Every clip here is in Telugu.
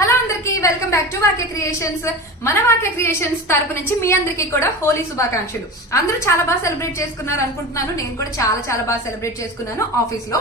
హలో అందరికి వెల్కమ్ బ్యాక్ టు వాకే క్రియేషన్స్. మన వాకే క్రియేషన్స్ తరపు నుంచి మీ అందరికీ కూడా హోలీ శుభాకాంక్షలు. అందరూ చాలా బాగా సెలబ్రేట్ చేసుకున్నారు అనుకుంటున్నాను. నేను కూడా చాలా బాగా సెలబ్రేట్ చేసుకున్నాను. ఆఫీస్ లో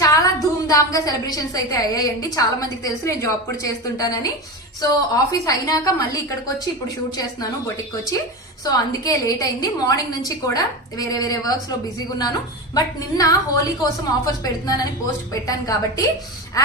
చాలా ధూమ్ ధామ్ గా సెలబ్రేషన్స్ అయితే అయ్యాయండి. చాలా మందికి తెలుసు నేను జాబ్ కూడా చేస్తుంటానని. సో ఆఫీస్ అయినాక మళ్ళీ ఇక్కడికి వచ్చి ఇప్పుడు షూట్ చేస్తున్నాను బొటిక్ వచ్చి. సో అందుకే లేట్ అయింది. మార్నింగ్ నుంచి కూడా వేరే వర్క్స్ లో బిజీగా ఉన్నాను. బట్ నిన్న హోలీ కోసం ఆఫర్స్ పెడుతున్నానని పోస్ట్ పెట్టాను కాబట్టి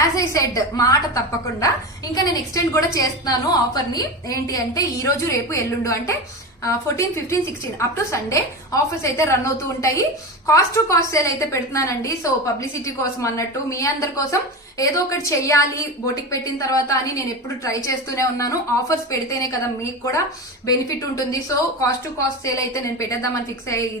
యాజ్ ఐ సెడ్ మాట తప్పకుండా ఇంకా నేను ఎక్స్టెండ్ కూడా చేస్తున్నాను ఆఫర్ ని. ఏంటి అంటే ఈ రోజు రేపు ఎల్లుండు అంటే 14, 15, 16 అప్ టు సండే ఆఫర్స్ అయితే రన్ అవుతూ ఉంటాయి. కాస్ట్ టు కాస్ట్ సేల్ అయితే పెడుతున్నానండి. సో పబ్లిసిటీ కోసం అన్నట్టు మీ అందరి కోసం ఏదో ఒకటి చెయ్యాలి బొటిక్ పెట్టిన తర్వాత అని నేను ఎప్పుడు ట్రై చేస్తూనే ఉన్నాను. ఆఫర్స్ పెడితేనే కదా మీకు కూడా బెనిఫిట్ ఉంటుంది. So cost to cost sale అయితే నేను పెట్టేద్దామని ఫిక్స్ అయ్యి ఈ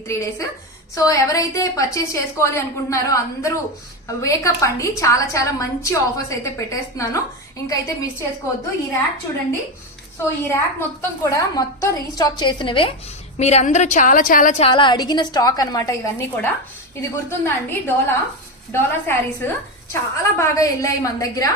3 days. సో ఎవరైతే పర్చేస్ చేసుకోవాలి అనుకుంటున్నారో అందరూ వేకప్ అండి. చాలా మంచి ఆఫర్స్ అయితే పెట్టేస్తున్నాను. ఇంకైతే మిస్ చేసుకోవద్దు. ఈ ర్యాక్ చూడండి. సో ఈ ర్యాక్ మొత్తం రీస్టాక్ చేసినవే. మీరందరూ చాలా అడిగిన స్టాక్ అన్నమాట ఇవన్నీ కూడా. ఇది గుర్తుందా అండి, డోలా శారీస్ చాలా బాగా వెళ్ళాయి మన దగ్గర.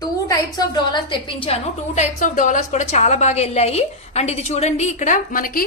2 types ఆఫ్ డాలర్స్ తెప్పించాను. 2 types ఆఫ్ డాలర్స్ కూడా చాలా బాగా వెళ్ళాయి. అండ్ ఇది చూడండి, ఇక్కడ మనకి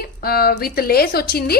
విత్ లేస్ వచ్చింది.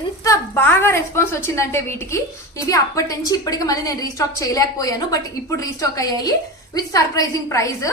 ఎంత బాగా రెస్పాన్స్ వచ్చిందంటే వీటికి. ఇవి అప్పటి నుంచి ఇప్పటికి మళ్ళీ నేను రీస్టాక్ చేయలేకపోయాను. బట్ ఇప్పుడు రీస్టాక్ అయ్యాయి విత్ సర్ప్రైజింగ్ ప్రైస్.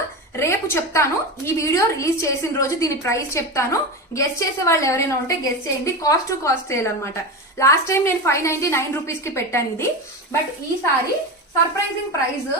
రేపు చెప్తాను. ఈ వీడియో రిలీజ్ చేసిన రోజు దీని ప్రైస్ చెప్తాను. గెస్ట్ చేసే వాళ్ళు ఎవరైనా ఉంటే గెస్ట్ చేయండి. కాస్ట్ టు కాస్ట్ సేల్ అనమాట. లాస్ట్ టైం నేను 599 రూపీస్ కి పెట్టాను ఇది. బట్ ఈసారి సర్ప్రైజింగ్ ప్రైస్,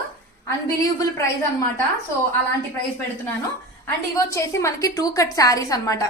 అన్బిలీవబుల్ ప్రైస్ అన్నమాట. సో అలాంటి ప్రైస్ పెడుతున్నాను. అండ్ ఇవి వచ్చేసి మనకి 2 cut శారీస్ అనమాట.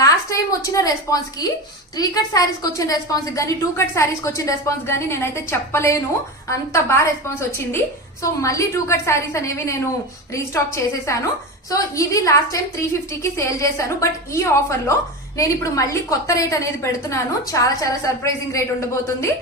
లాస్ట్ టైం వచ్చిన రెస్పాన్స్ కి 3 cut శారీస్ కి వచ్చిన రెస్పాన్స్ గానీ 2 cut శారీస్ కి వచ్చిన రెస్పాన్స్ గానీ నేనైతే చెప్పలేను. అంత బాగా రెస్పాన్స్ వచ్చింది. సో మళ్ళీ 2 cut శారీస్ అనేవి నేను రీస్టాక్ చేసేసాను. సో ఇవి లాస్ట్ టైం 350 కి సేల్ చేశాను. బట్ ఈ ఆఫర్ లో నేను ఇప్పుడు మళ్ళీ కొత్త రేట్ అనేది పెడుతున్నాను. చాలా సర్ప్రైజింగ్ రేట్ ఉండబోతుంది.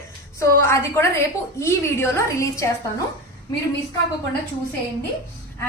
సో అది కూడా రేపు ఈ వీడియోలో రిలీజ్ చేస్తాను. మీరు మిస్ కాకుండా చూసేయండి.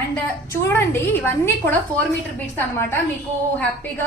అండ్ చూడండి, ఇవన్నీ కూడా 4 meter బీట్స్ అనమాట. మీకు హ్యాపీగా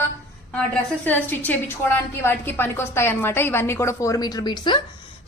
డ్రెస్సెస్ స్టిచ్ చేయించుకోవడానికి వాటికి పనికొస్తాయి అనమాట. ఇవన్నీ కూడా 4 meter బీట్స్.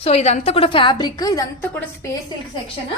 సో ఇదంతా కూడా ఫ్యాబ్రిక్, ఇదంతా కూడా స్పేస్ సిల్క్ సెక్షన్,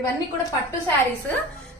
ఇవన్నీ కూడా పట్టు శారీస్.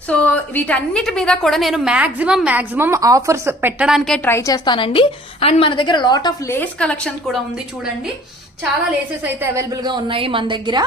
సో వీటన్నిటి మీద కూడా నేను మాక్సిమం ఆఫర్స్ పెట్టడానికే ట్రై చేస్తానండి. అండ్ మన దగ్గర లాట్ ఆఫ్ లేస్ కలెక్షన్ కూడా ఉంది. చూడండి, చాలా లేసెస్ అయితే అవైలబుల్ గా ఉన్నాయి మన దగ్గర.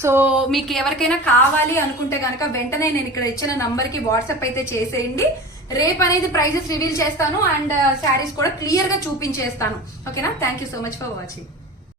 సో మీకు ఎవరికైనా కావాలి అనుకుంటే కనుక వెంటనే నేను ఇక్కడ ఇచ్చిన నంబర్ కి వాట్సాప్ అయితే చేసేయండి. రేపు అనేది ప్రైజెస్ రివీల్ చేస్తాను. అండ్ శారీస్ కూడా క్లియర్ గా చూపించేస్తాను. ఓకేనా? Thank you so much for watching.